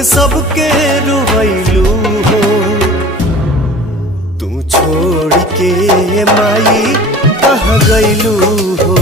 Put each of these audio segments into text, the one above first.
काहे सबके रुवैलू हो। तू छोड़ के माई कहाँ गैलू हो।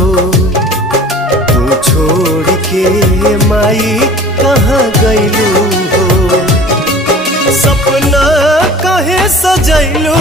तू छोड़ के माई कहाँ गैलू हो। सपना काहे सजैलू,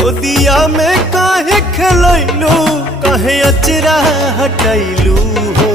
गोदिया में काहे खेलैलू, काहे अचरा हटैलू हो।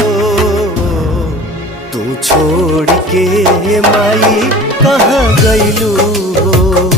तू छोड़ के माई कहाँ गैलू हो।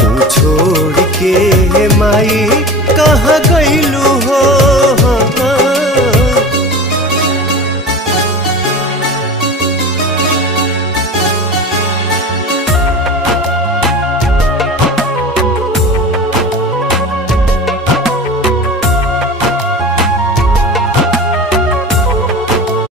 तू छोड़ के माई कहाँ गैलू